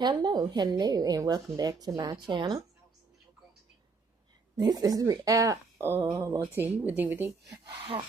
Hello, and welcome back to my channel. This is reality with DVD. How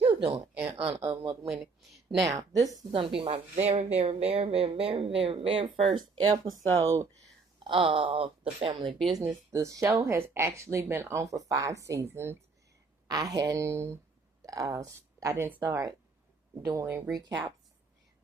you doing? And on Mother Wendy. Now, this is gonna be my very first episode of the family business. The show has actually been on for 5 seasons. I hadn't, I didn't start doing recaps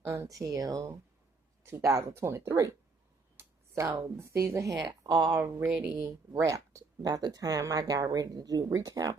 until 2023. So the season had already wrapped by the time I got ready to do recaps.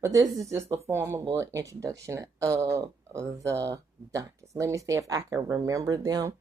But this is just a formal introduction of the Dunkins. Let me see if I can remember them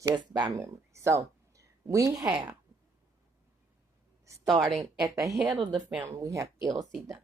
just by memory. So we have, starting at the head of the family, we have Elsie Duncan,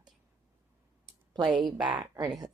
played by Ernie Hudson.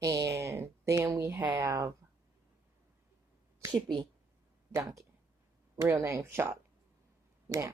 And then we have Chippy Duncan, real name Charlotte. Now,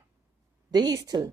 these two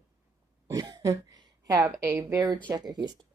have a very checkered history.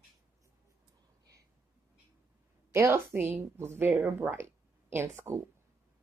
Elsie was very bright in school,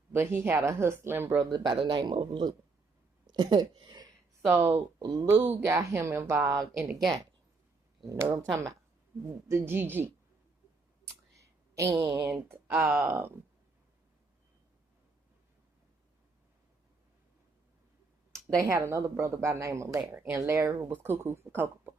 but he had a hustling brother by the name of Lou. So Lou got him involved in the game. You know what I'm talking about? The GG. And they had another brother by the name of Larry, and Larry was cuckoo for Cocoa Puff.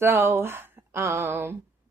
So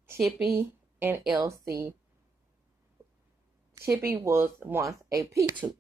Chippy and Elsie. Chippy was once a P-toot,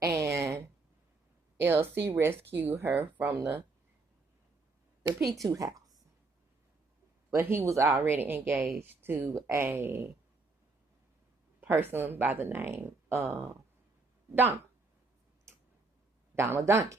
and Elsie rescued her from the P-toot house. But he was already engaged to a person by the name of Donna Duncan.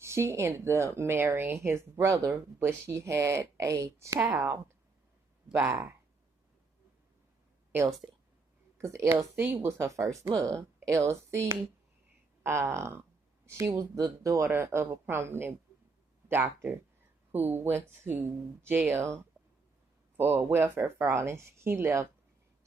She ended up marrying his brother, but she had a child by Elsie, because Elsie was her first love. Elsie, she was the daughter of a prominent doctor who went to jail for welfare fraud, and he left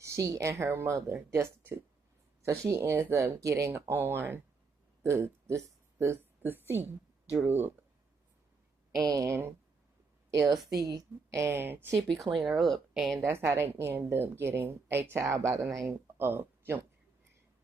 she and her mother destitute. So she ends up getting on the C drug, and Elsie and Chippy clean her up, and that's how they end up getting a child by the name of Junior.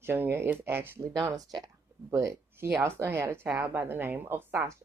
Junior is actually Donna's child, but she also had a child by the name of Sasha.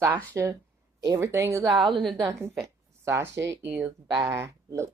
Sasha, everything is all in the Duncan family. Sasha is by Lou,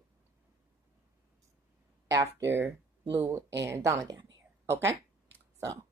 after Lou and Donna got married. Okay, so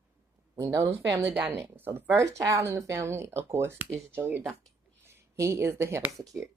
we know the family dynamic. So the first child in the family, of course, is Junior Duncan. He is the head of security.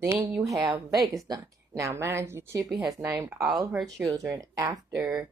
Then you have Vegas Duncan. Now, mind you, Chippy has named all of her children after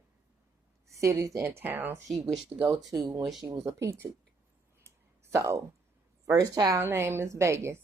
cities and towns she wished to go to when she was a P-toot. So, first child name is Vegas.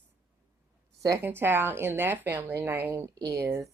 Second child in that family name is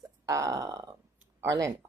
Orlando.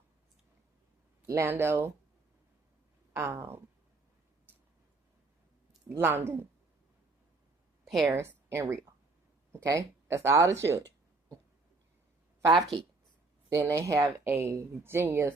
London, Paris, and Rio. Okay, that's all the children. 5 kids. Then they have a genius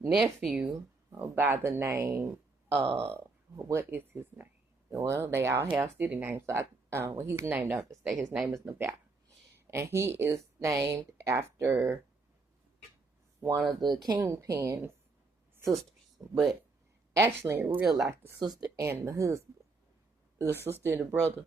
nephew by the name of, what is his name? Well, they all have city names. So he's named after the state. His name is Nevada, and he is named after one of the Kingpin's sisters. But actually, in real life, the sister and the husband, the sister and the brother,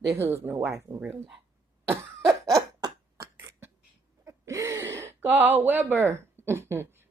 their husband and wife in real life. Carl Weber.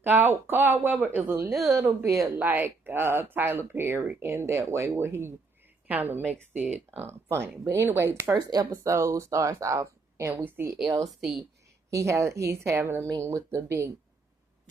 Carl Weber is a little bit like Tyler Perry in that way, where he kind of makes it funny. But anyway, the first episode starts off and we see LC. He's having a meeting with the big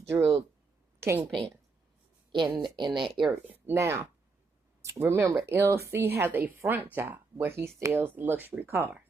drug kingpin in that area. Now, remember, LC has a front job where he sells luxury cars.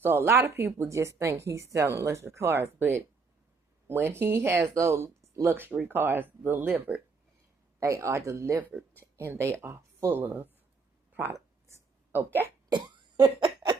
So a lot of people just think he's selling luxury cars, but when he has those luxury cars delivered, they are delivered and they are full of products. Okay? That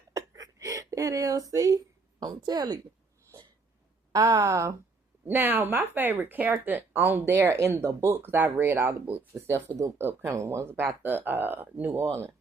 LC, I'm telling you. Now, my favorite character on there in the book, because I've read all the books except for the upcoming ones about the New Orleans.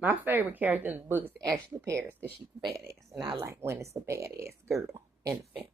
My favorite character in the book is actually Paris because she's a badass, and I like when it's a badass girl in the family.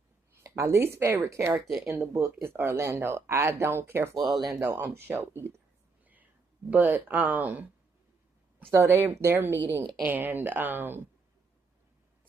My least favorite character in the book is Orlando. I don't care for Orlando on the show either. But so they're meeting, and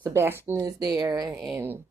Sebastian is there, and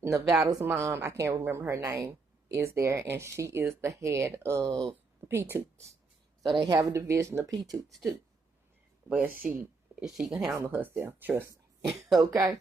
Nevada's mom, I can't remember her name, is there, and she is the head of the P-Toots. So they have a division of P-Toots too. But she can handle herself, trust me. Okay?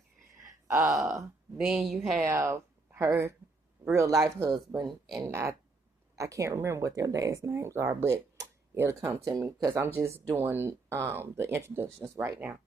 Then you have her real life husband, and I can't remember what their last names are, but it'll come to me because I'm just doing the introductions right now.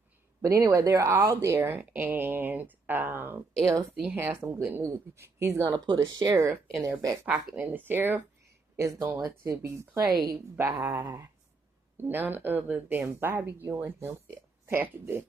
But anyway, they're all there, and LC has some good news. He's going to put a sheriff in their back pocket, and the sheriff is going to be played by none other than Bobby Ewing himself, Patrick Duffy.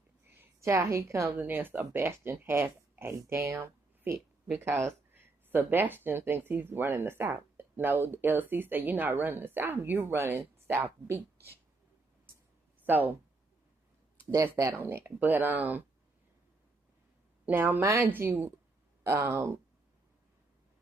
Child, he comes in there, Sebastian has a damn fit because Sebastian thinks he's running the South. No, LC said, you're not running the South, you're running South Beach. So that's that on that. But now mind you,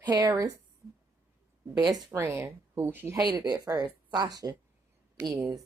Paris' best friend, who she hated at first, Sasha, is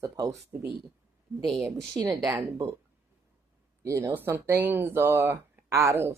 supposed to be dead, but she didn't die in the book. You know, some things are out of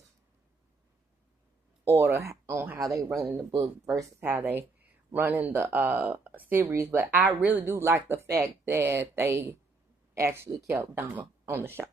order on how they run in the book versus how they run in the series. But I really do like the fact that they actually kept Donna on the show.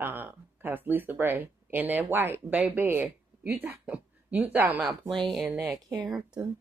Cause Lisa Bray and that white baby, you talking about playing that character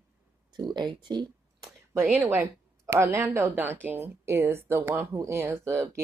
to a T. But anyway, Orlando Duncan is the one who ends up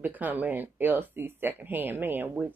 becoming LC's second-hand man, which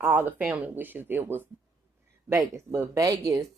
all the family wishes it was Vegas. But Vegas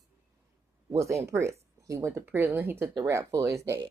was in prison. He went to prison. He took the rap for his dad.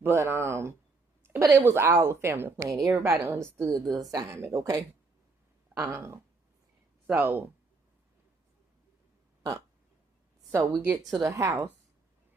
But it was all a family plan. Everybody understood the assignment, okay? So we get to the house,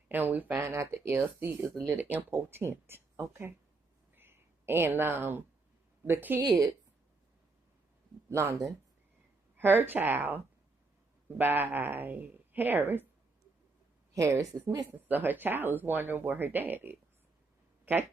and we find out that LC is a little impotent, okay? And the kids, London, her child by Harris is missing. So her child is wondering where her dad is, okay?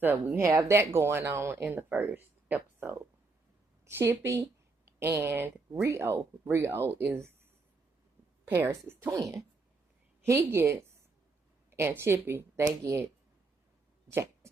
So we have that going on in the first episode. Chippy and Rio is Paris' twin. And Chippy, they get jacked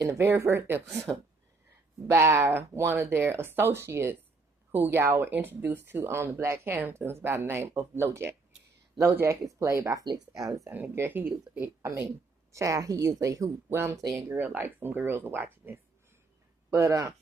in the very first episode by one of their associates who y'all were introduced to on the Black Hamptons by the name of LoJack. LoJack is played by Flex Alexander. Girl, he is a hoot. Well, I'm saying, girl, like some girls are watching this. But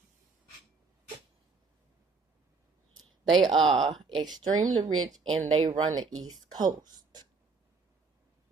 they are extremely rich and they run the East Coast.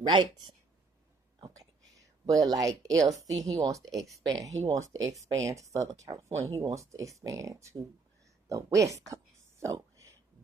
Right? Okay. But like LC, he wants to expand. He wants to expand to Southern California. He wants to expand to the West Coast. So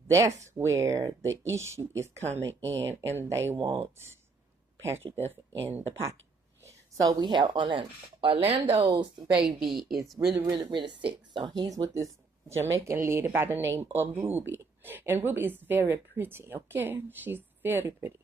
that's where the issue is coming in, and they want Patrick Duffy in the pocket. So we have Orlando. Orlando's baby is really, really, really sick. So he's with this Jamaican lady by the name of Ruby. And Ruby is very pretty, okay? She's very pretty.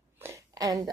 And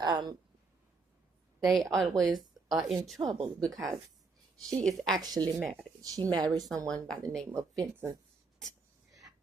they always are in trouble because she is actually married. She married someone by the name of Vincent.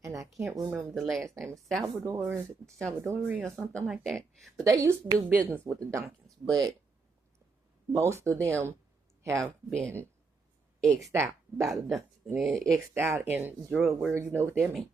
And I can't remember the last name. Salvadori or something like that. But they used to do business with the Duncans. But most of them have been X'd out by the Duncans. And X'd out in drug world, you know what that means.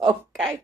Okay.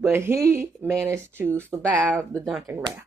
But he managed to survive the Duncan rap.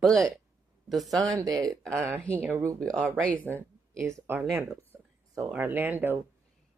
But the son that he and Ruby are raising is Orlando's son. So Orlando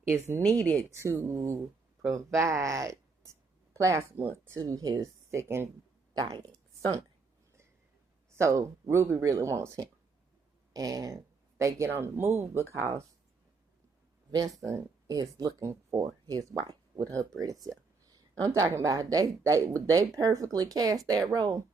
is needed to provide plasma to his sick and dying son. So Ruby really wants him. And they get on the move because Vincent is looking for his wife with her pretty self. I'm talking about they perfectly cast that role.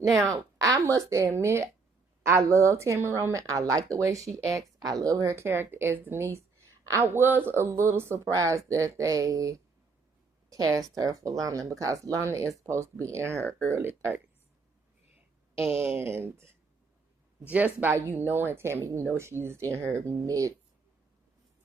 Now, I must admit, I love Tammy Roman. I like the way she acts. I love her character as Denise. I was a little surprised that they cast her for London because London is supposed to be in her early 30s. And just by you knowing Tammy, you know she's in her mid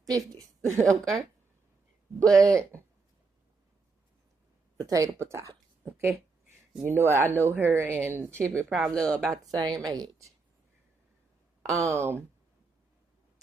50s. Okay? But potato. Okay? You know, I know her and Chippy probably about the same age. Um,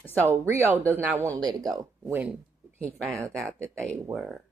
so Rio does not want to let it go when he finds out that they were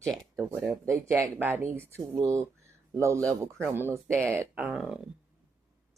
jacked or whatever. They jacked by these two little low level criminals that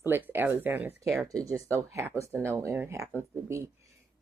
Flex Alexander's character just so happens to know and happens to be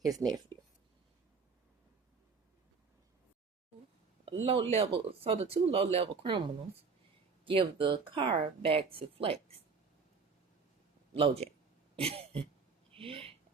his nephew. Low level, so the two low level criminals give the car back to Flex, LoJack.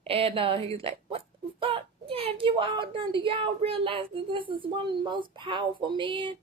And he's like, "What the fuck have you all done? Do y'all realize that this is one of the most powerful men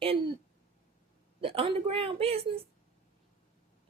in the underground business?"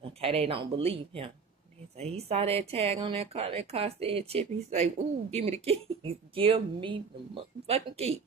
Okay, they don't believe him. He say he saw that tag on that car. That car said Chippy. He say, "Ooh, give me the keys. Give me the motherfucking keys."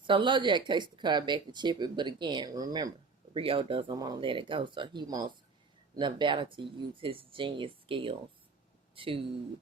So LoJack takes the car back to Chippy, but again, remember, Rio doesn't want to let it go, so he wants Nevada to use his genius skills to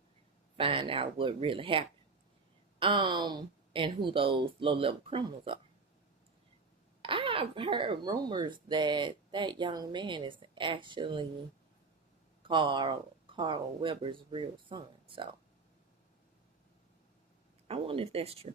find out what really happened. And who those low level criminals are. I've heard rumors that that young man is actually Carl Weber's real son. So I wonder if that's true.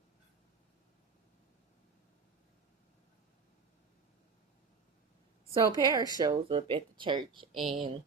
So Paris shows up at the church and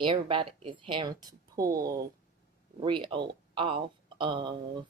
everybody is having to pull Rio off of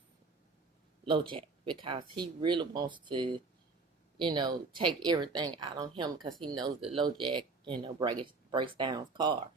LoJack because he really wants to, take everything out on him because he knows that LoJack, breaks down cars.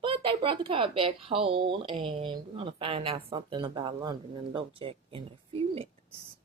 But they brought the car back whole, and we're going to find out something about London and LoJack in a few minutes.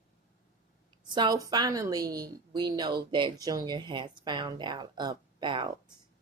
So finally, we know that Junior has found out about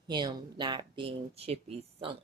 him not being Chippy's son.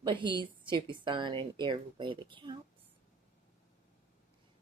But he's Chippy's son in every way that counts.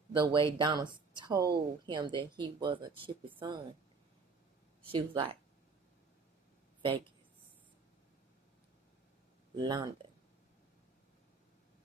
The way Donna told him that he wasn't Chippy's son, she was like, Vegas, London,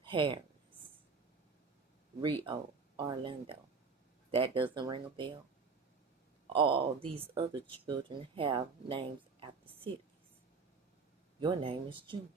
Paris, Rio, Orlando. That doesn't ring a bell. All these other children have names after cities. Your name is Junior.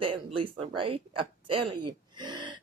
Then Lisa Ray, I'm telling you,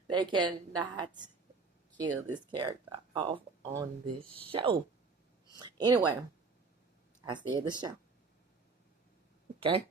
they cannot kill this character off on this show. Anyway, I said the show. Okay?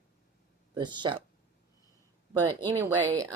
The show. But anyway,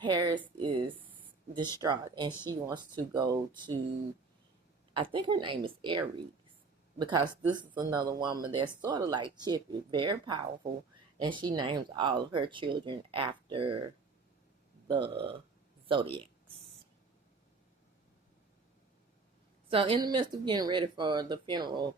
Paris is distraught and she wants to go to, I think her name is Aries, because this is another woman that's sort of like Chippy, very powerful, and she names all of her children after the zodiacs. So in the midst of getting ready for the funeral,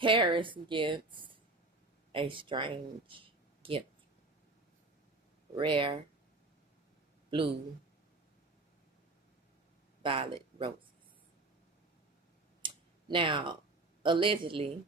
Paris gets a strange gift. Rare blue violet roses. Now, allegedly,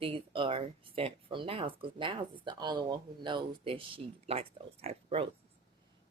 these are sent from Niles because Niles is the only one who knows that she likes those types of roses,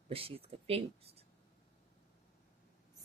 but she's confused.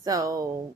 So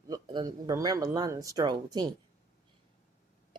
remember, London strolled in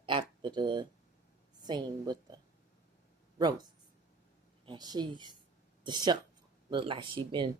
after the scene with the roses, and she's disheveled. Look like she been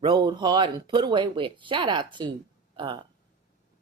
rolled hard and put away with. Shout out to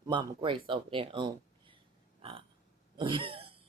Mama Grace over there on.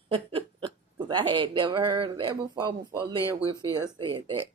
Because I had never heard of that before Lynn Whitfield said that.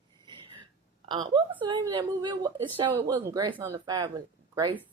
What was the name of that movie? It showed it wasn't Grace on the Fire, but Grace,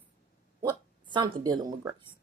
what? Something dealing with Grace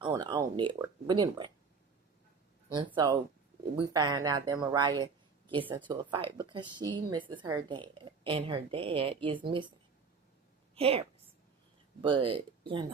on her own network. But anyway, and so we find out that Mariah gets into a fight because she misses her dad, and her dad is missing, Harris. But, you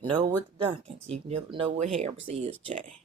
know with the Duncans, you never know what Harris is, Jay.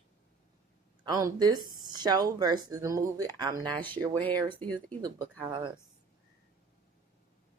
On this show versus the movie, I'm not sure what Harris is either because,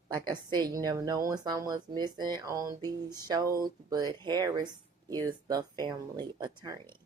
like I said, you never know when someone's missing on these shows, but Harris is the family attorney.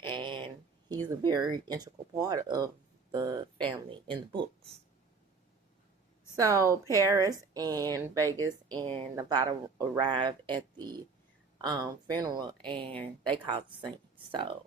And he's a very integral part of the family in the books. So Paris and Vegas and Nevada arrive at the funeral and they cause a scene. So,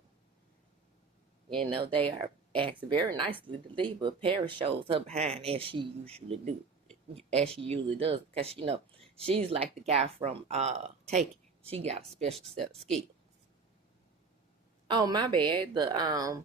they are asked very nicely to leave, but Paris shows up behind as she usually does, because she's like the guy from Taken. She got a special set of skills. Oh, my bad. The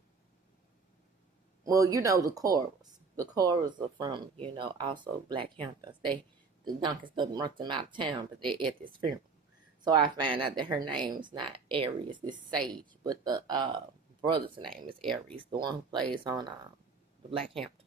chorus. The chorus are from, also Black Hamptons. The Duncans doesn't run them out of town, but they're at this funeral. So I find out that her name is not Aries, it's Sage, but the brother's name is Aries, the one who plays on the Black Hamptons.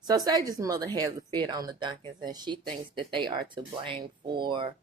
So Sage's mother has a fit on the Duncans, and she thinks that they are to blame for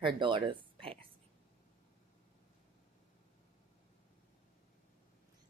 her daughter's passing.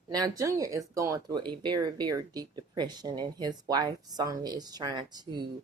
Now, Junior is going through a very, very deep depression, and his wife, Sonia, is trying to,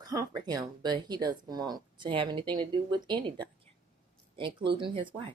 comfort him, but he doesn't want to have anything to do with any Duncan, including his wife,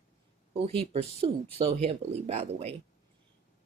who he pursued so heavily, by the way.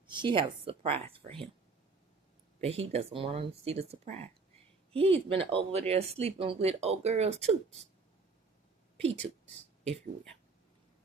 She has a surprise for him, but he doesn't want him to see the surprise. He's been over there sleeping with old girl's toots, P-toots, if you will.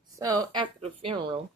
So after the funeral,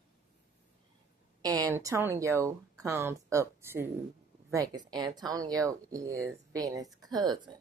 Antonio comes up to Vegas. Antonio is Benny's cousin.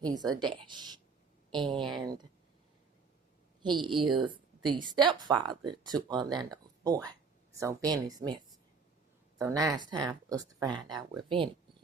He's a dash. And he is the stepfather to Orlando's boy. So Benny's missing. So now it's time for us to find out where Benny is.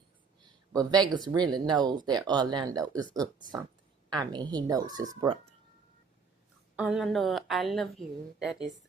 But Vegas really knows that Orlando is up to something. I mean, he knows his brother. Orlando, I love you. That is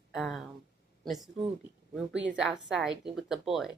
Miss Ruby. Ruby is outside with the boy.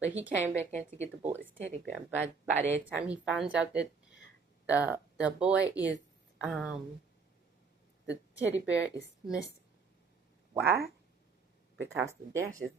But he came back in to get the boy's teddy bear. But by that time, he finds out that the boy is, the teddy bear is missing. Why? Because the dashes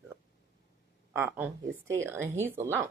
are on his tail, and he's alone.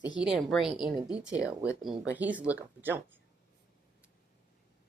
See, he didn't bring any detail with him, but he's looking for Junkie.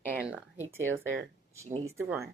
And he tells her she needs to run,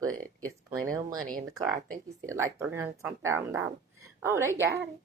but it's plenty of money in the car. I think he said like $300,000. Oh, they got it.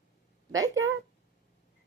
They got it.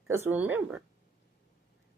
Because remember,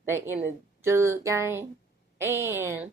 they in the drug game, and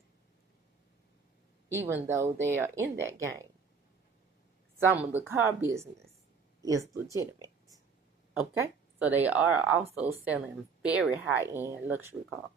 even though they are in that game, some of the car business is legitimate. Okay? So they are also selling very high-end luxury cars.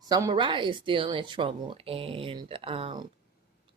So Mariah is still in trouble, and I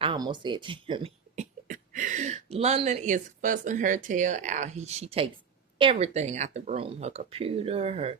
almost said Tammy. London is fussing her tail out. She takes everything out the room, her computer, her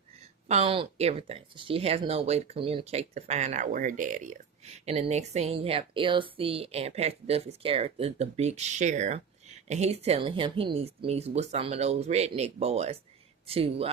phone, everything. So she has no way to communicate to find out where her dad is. And the next scene, you have LC and Patrick Duffy's character, the big sheriff, and he's telling him he needs to meet with some of those redneck boys to,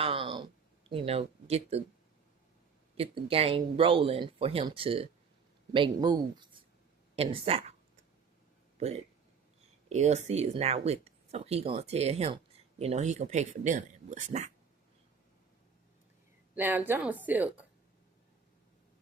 get the game rolling for him to make moves in the South. But LC is not with it, so he gonna tell him, he can pay for dinner and what's not. Now, John Silk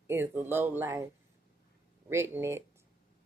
is a low-life, redneck,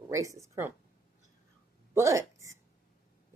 racist criminal, but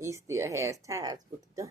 he still has ties with the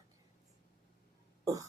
Duncans.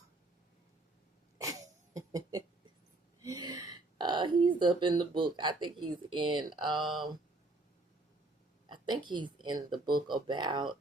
He's up in the book. I think he's in the book about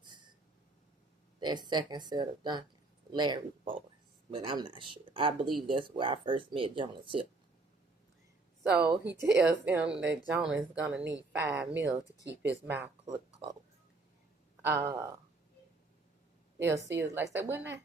their second set of Duncans, Larry boys, but I'm not sure. I believe that's where I first met Jonah Silk. So he tells him that Jonah is going to need $5 million to keep his mouth closed. LC is like, say, what now?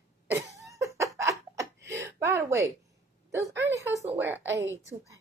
By the way, does Ernie Hudson wear a toupee?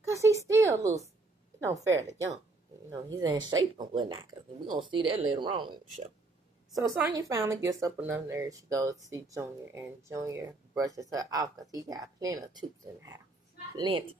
Because he still looks, fairly young. He's in shape and whatnot. Because we're going to see that later on in the show. So Sonya finally gets up enough nerve. She goes to see Junior. And Junior brushes her off because he got plenty of toots in the house. Plenty.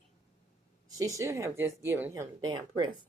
She should have just given him the damn present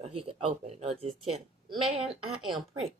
so he could open it or just tell him, man, I am pregnant.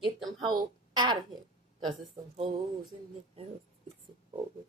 Get them hoes out of here. Because there's some hoes in the house. It's some hoes.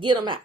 Get them out.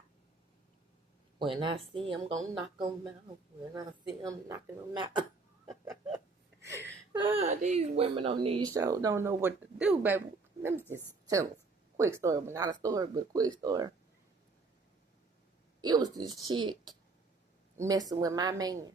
When I see them, gonna knock them out. When I see them, knocking them out. These women on these shows don't know what to do, baby. Let me just tell a quick story, but not a story, but a quick story. It was this chick messing with my man.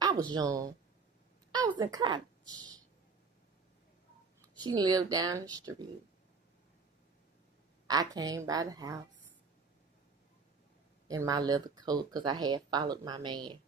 I was young. I was in college. She lived down the street. I came by the house in my leather coat because I had followed my man.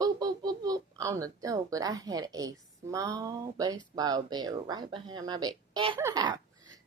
Boop, boop, boop, boop on the door, but I had a small baseball bat right behind my back at her house.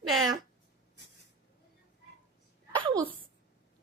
Now,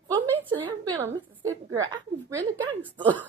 for me to have been a Mississippi girl, I was really gangster.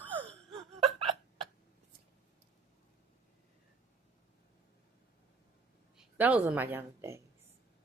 Those are my young days.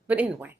But anyway,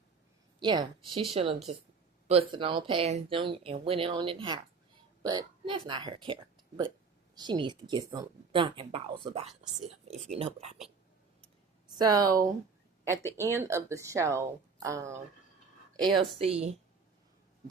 yeah, she should have just busted on past Junior and went in on in the house. But that's not her character. But she needs to get some dunking balls about herself, if you know what I mean. So, at the end of the show, LC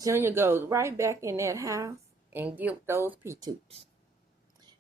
Junior goes right back in that house and get those P-toots.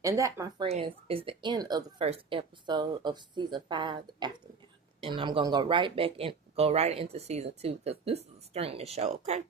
And that, my friends, is the end of the first episode of season 5, The Aftermath. And I'm gonna go right into season 2 because this is a streaming show, okay?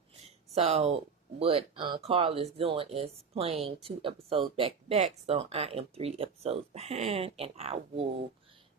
So what Carl is doing is playing 2 episodes back to back. So I am 3 episodes behind, and I will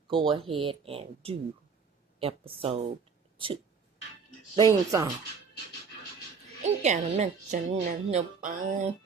go ahead and do episode 2. Theme song. Ain't gotta mention no fun.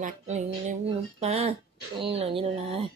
Like no fun. You know you lie.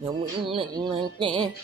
No nothing like that.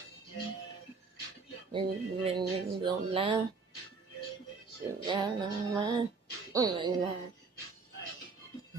You don't lie. You lie. You lie.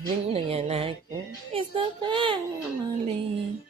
You know you like it. It's the family.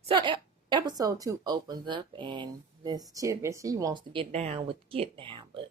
So episode 2 opens up, and Miss Chippy, she wants to get down with the get down, but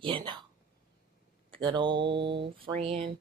you know, good old friend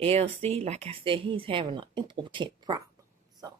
LC, like I said, he's having an impotent problem. So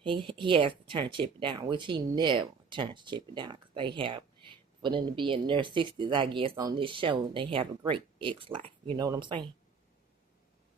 he has to turn Chippy down, which he never turns Chippy down because they have, for them to be in their 60s, I guess, on this show, they have a great ex-life. You know what I'm saying?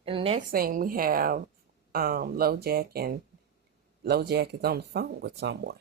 And the next thing we have LoJack, and LoJack is on the phone with someone.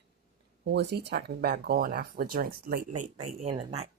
Who was he talking about going out for drinks late in the night?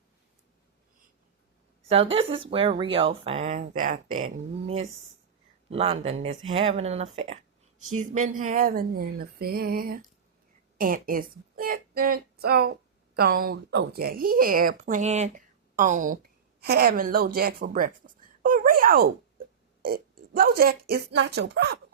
So this is where Rio finds out that Miss London is having an affair. She's been having an affair, and it's with the so-called LoJack. He had planned on having LoJack for breakfast. But Rio, LoJack is not your problem.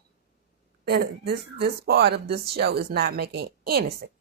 This part of this show is not making any sense.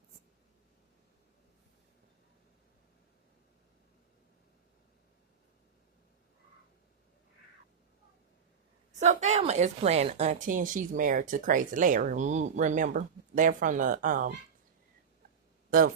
So Thelma is playing auntie, and she's married to Crazy Larry. Remember, they're from the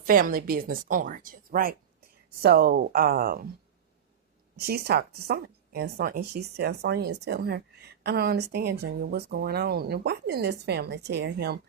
family business Oranges, right? So she's talking to Sonya, and Sonya is telling her, "I don't understand, Junior, what's going on, and why didn't this family tell him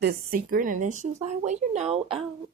this secret?" And then she was like, "Well,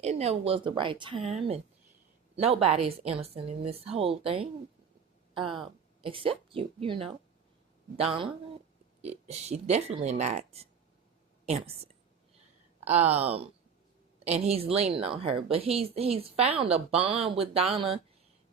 it never was the right time, and nobody is innocent in this whole thing, except you, Donna, she's definitely not innocent." And he's leaning on her, but he's found a bond with Donna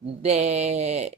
that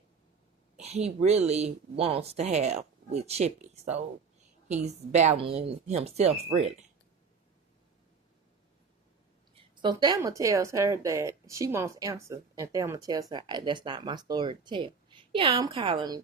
he really wants to have with Chippy. So he's battling himself, really. So Thelma tells her that she wants answers, and Thelma tells her, "That's not my story to tell." Yeah, I'm calling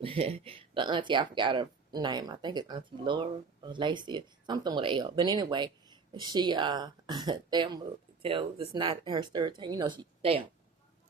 the auntie. I forgot her name. I think it's Auntie Laura or Lacey, something with an L. But anyway, she Thelma tells it's not her story to tell. She Thelma.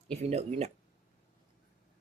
If you know, you know.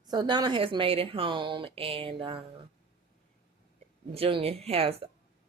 So Donna has made it home, and Junior has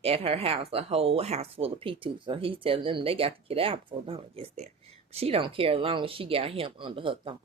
at her house a whole house full of P2. So he's telling them they got to get out before Donna gets there. She don't care as long as she got him under her thumb.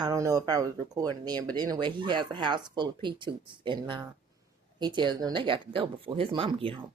I don't know if I was recording then, but anyway, he has a house full of P-toots, and he tells them they got to go before his mama get home.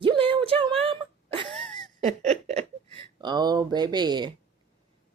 You live with your mama? Oh, baby.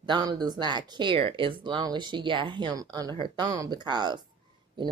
Donna does not care as long as she got him under her thumb because,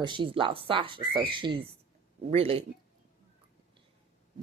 she's lost Sasha. So she's really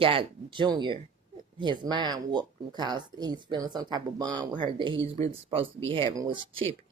got Junior, his mind warped because he's feeling some type of bond with her that he's really supposed to be having with Chippy.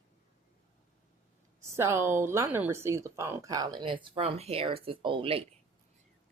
So London receives a phone call, and it's from Harris's old lady,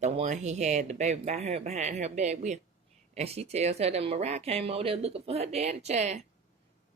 the one he had the baby by her behind her back with. And she tells her that Mariah came over there looking for her daddy child.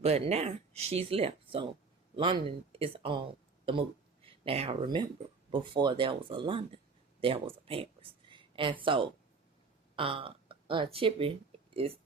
But now she's left, so London is on the move. Now remember, before there was a London, there was a Paris. And so Aunt Chippy is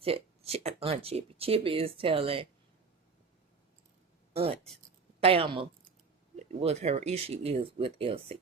Chippy is telling Aunt Thelma what her issue is with Elsie.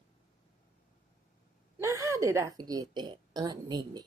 Now, how did I forget that? Aunt Nene.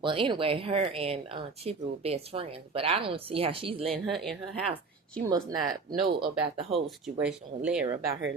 Well, anyway, her and Chippy were best friends, but I don't see how she's letting her in her house. She must not know about the whole situation with Larry, about her.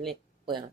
Well,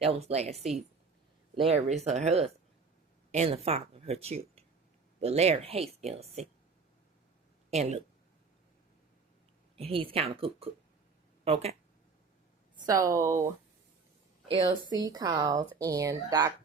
that was last season. Larry is her husband and the father of her children. But Larry hates Elsie. And look, and he's kind of cool. Okay? So, Elsie calls in Dr.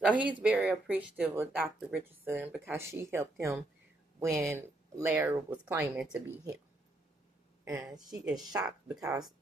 So he's very appreciative of Dr. Richardson because she helped him when Larry was claiming to be him. And she is shocked because,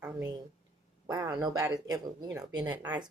wow, nobody's ever, been that nice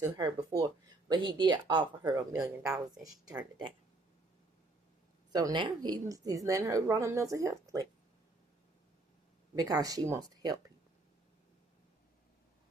to her before. But he did offer her $1 million and she turned it down. So now he's letting her run a mental health clinic because she wants to help people.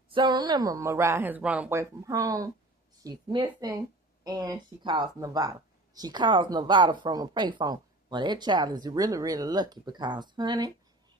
So remember, Mariah has run away from home. She's missing, and she calls Nevada. She calls Nevada from a payphone. Well, that child is really, really lucky because, honey,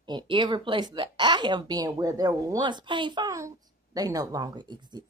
in every place that I have been where there were once payphones, they no longer exist.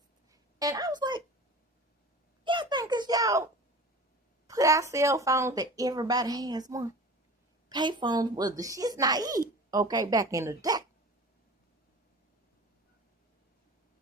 And I was like, yeah, I think because y'all put out cell phones that everybody has one. Payphones was the shit's naive, okay, back in the day.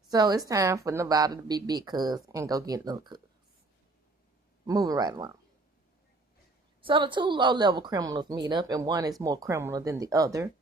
So it's time for Nevada to be big cuz and go get little cuz. Moving right along. So the two low-level criminals meet up, and one is more criminal than the other.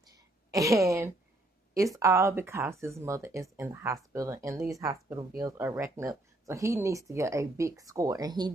And it's all because his mother is in the hospital, and these hospital bills are racking up. So he needs to get a big score, and he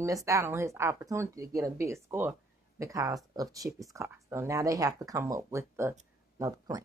missed out on his opportunity to get a big score because of Chippy's car. So now they have to come up with another plan.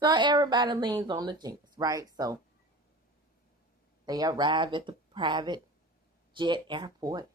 So everybody leans on the genius, right? So they arrive at the private jet airport,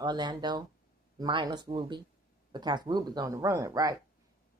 Orlando, minus Ruby, because Ruby's on the run, right?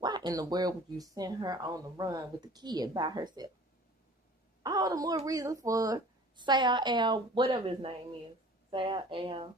Why in the world would you send her on the run with the kid by herself? All the more reason for Sal L, whatever his name is, Sal L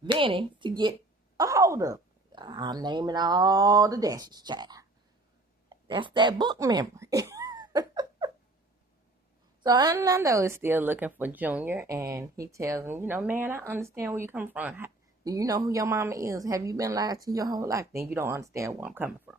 Vinny, to get a hold of. I'm naming all the dashes, child. That's that book memory. So Orlando is still looking for Junior, and he tells him, man, I understand where you come from. Do you know who your mama is? Have you been lied to your whole life? Then you don't understand where I'm coming from.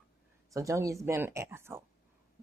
So Junior's been an asshole.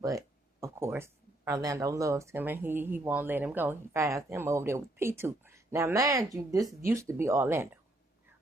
But, of course, Orlando loves him, and he won't let him go. He finds him over there with P2. Now, mind you, this used to be Orlando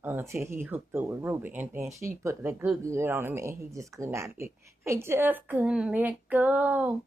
until he hooked up with Ruby, and then she put the good on him, and he just could not let. He just couldn't let go.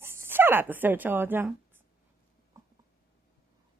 Shout out to Sir Charles Jones.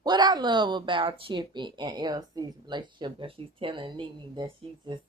What I love about Chippy and LC's relationship, that she's telling Nene that she's just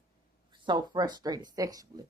so frustrated sexually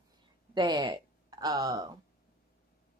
that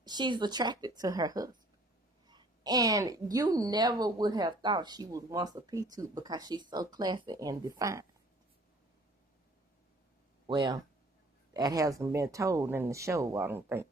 she's attracted to her husband. And you never would have thought she was once a P2 because she's so classy and defined. Well, that hasn't been told in the show, I don't think.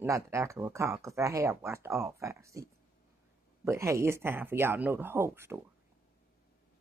Not that I can recall, because I have watched all 5 seasons. But hey, it's time for y'all to know the whole story.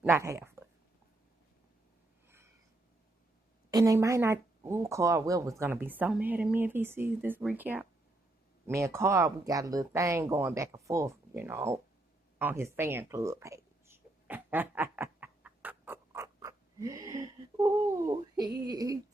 Not half of it. And they might not. Ooh, Carl was going to be so mad at me if he sees this recap. Me and Carl, we got a little thing going back and forth, on his fan club page. Ooh,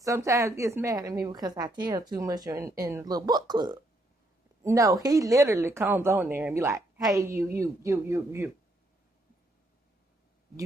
sometimes gets mad at me because I tell too much in the little book club. No, he literally comes on there and be like, hey, you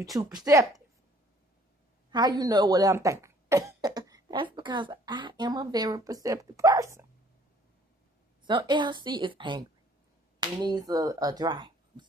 too perceptive. How you know what I'm thinking? That's because I am a very perceptive person. So LC is angry. He needs a driver.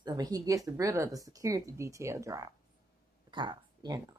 I mean, he gets rid of the security detail driver because,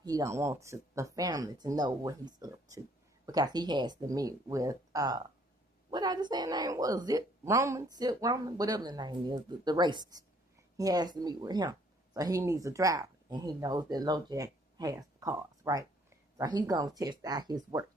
he don't want the family to know what he's up to because he has to meet with, what I just say his name was, Silk Roman, whatever the name is, the racist. He has to meet with him. So he needs a driver, and he knows that LoJack has the cars, right? So he's going to test out his work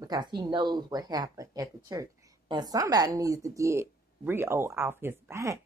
because he knows what happened at the church. And somebody needs to get Rio off his back.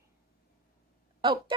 Okay?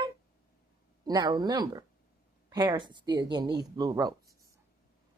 Now remember, Paris is still getting these blue roses.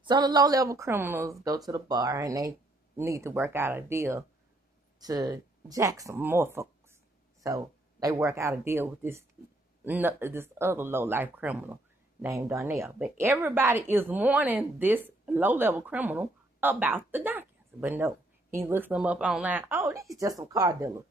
So the low-level criminals go to the bar, and they need to work out a deal to jack some more folks. So they work out a deal with this other low-life criminal named Darnell. But everybody is warning this low-level criminal about the documents. But no, he looks them up online. Oh, these just some car dealers.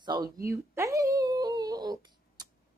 So you think?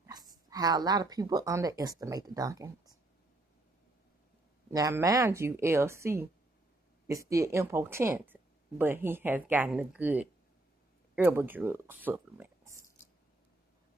That's how a lot of people underestimate the Duncans. Now, mind you, LC is still impotent, but he has gotten a good herbal drug supplements.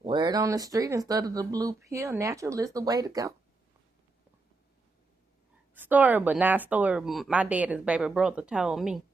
Word on the street, instead of the blue pill, natural is the way to go. Story, but not story. My dad's baby brother told me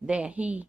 that he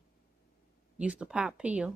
used to pop pills,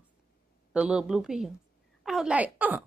the little blue pills. I was like, I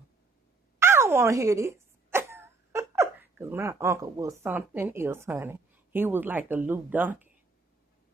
don't want to hear this. Because my uncle was something else, honey. He was like the Lou Duncan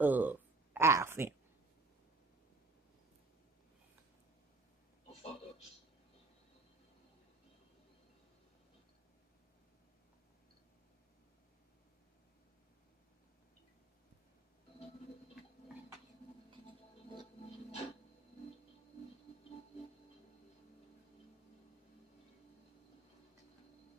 of our family.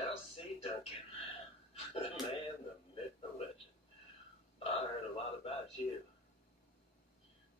L.C. Duncan. The man, the myth, the legend. I heard a lot about you.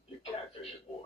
You catfishing, boy.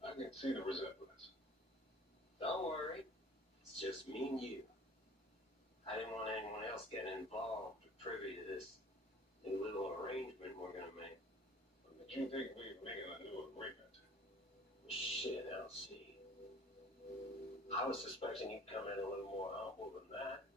I can see the resemblance. Don't worry. It's just me and you. I didn't want anyone else getting involved or privy to this new little arrangement we're going to make. But you think we're making a new agreement? Shit, L.C. I was suspecting you'd come in a little more humble than that.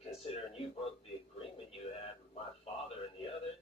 Considering you broke the agreement you had with my father and the other.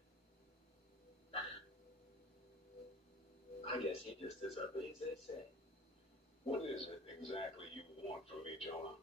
I guess you're just as ugly as they say. What is it exactly you want from me, Jonah?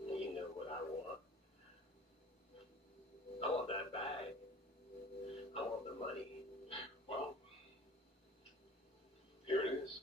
You know what I want. I want that bag. I want the money. Well, here it is.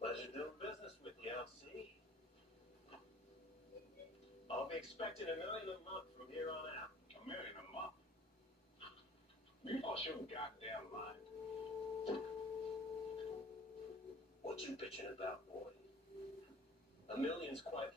Pleasure doing business with you, L.C. I'll be expecting $1 million a month from here on out. $1 million a month? You lost your goddamn mind. What you bitching about, boy? $1 million's quite.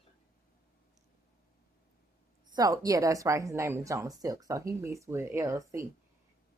So, yeah, that's right. His name is Jonah Silk. So he meets with LC.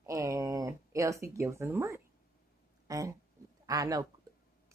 And LC gives him the money. And I know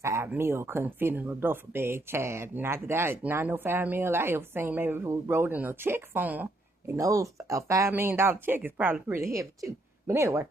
$5 million couldn't fit in a duffel bag, child. Not no $5 million I ever seen. Maybe who wrote in a check form. And those a $5 million check is probably pretty heavy too. But anyway,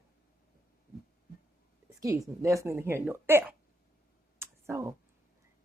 excuse me, that's neither here nor there. So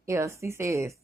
LC says,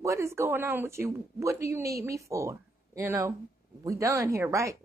"What is going on with you? What do you need me for? We done here, right?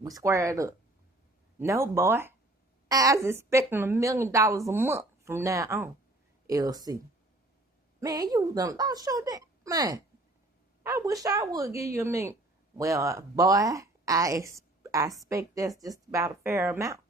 We squared up." "No, boy. I was expecting $1 million a month from now on." LC, "Man, you done lost your damn man. I wish I would give you $1 million. "Well, boy, I expect that's just about a fair amount,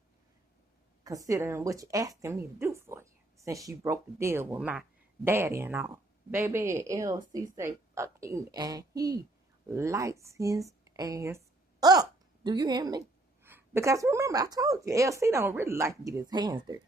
considering what you're asking me to do for you, since you broke the deal with my daddy and all." Baby, LC say, "Fuck you," and he lights his ass up. Do you hear me? Because remember, I told you, LC don't really like to get his hands dirty.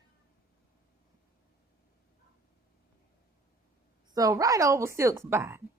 So right over Silk's body,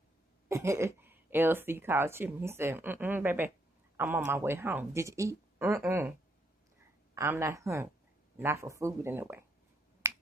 LC called Chippy. He said, baby, I'm on my way home. Did you eat? I'm not hungry. Not for food anyway.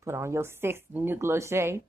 Put on your sexy negligee,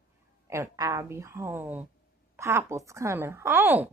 and I'll be home. Papa's coming home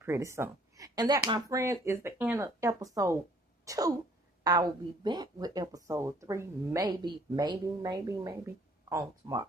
pretty soon. And that, my friends, is the end of episode 2. I will be back with episode 3, maybe on tomorrow.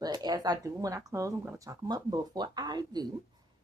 But as I do when I close, I'm going to chalk them up. Before I do,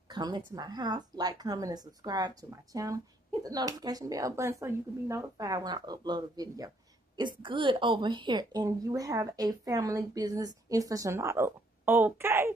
come into my house, like, comment, and subscribe to my channel. Hit the notification bell button so you can be notified when I upload a video. It's good over here, and you have a family business aficionado. Okay?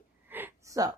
So,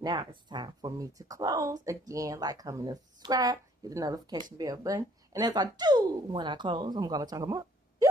now it's time for me to close. Again, like, comment, and subscribe. Hit the notification bell button. And as I do when I close, I'm going to talk about you.